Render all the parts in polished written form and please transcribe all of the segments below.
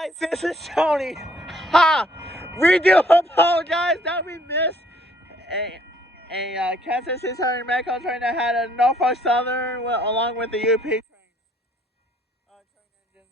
guys, this is Tony. Ha! We do apologize that we missed a Kansas 600 Metro train that had a Norfolk Southern along with the UP train engines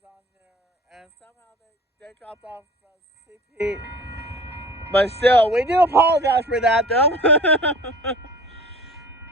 on there, and somehow they dropped off CP. But still, we do apologize for that though.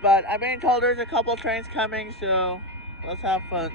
But I'm being told there's a couple trains coming, so let's have fun.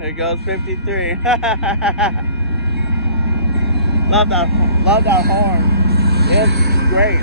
Here goes 53. Love that horn. It's great.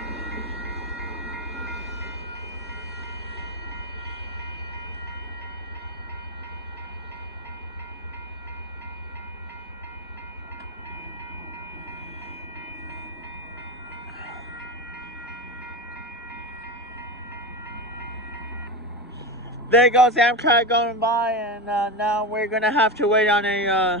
There goes Amtrak going by, and now we're gonna have to wait on a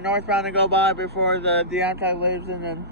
northbound to go by before the Amtrak leaves, and then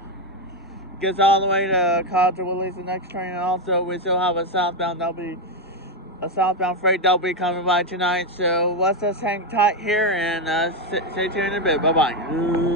gets all the way to College to release the next train. And also, we still have a southbound freight that'll be coming by tonight. So let's just hang tight here and stay tuned in a bit. Bye bye.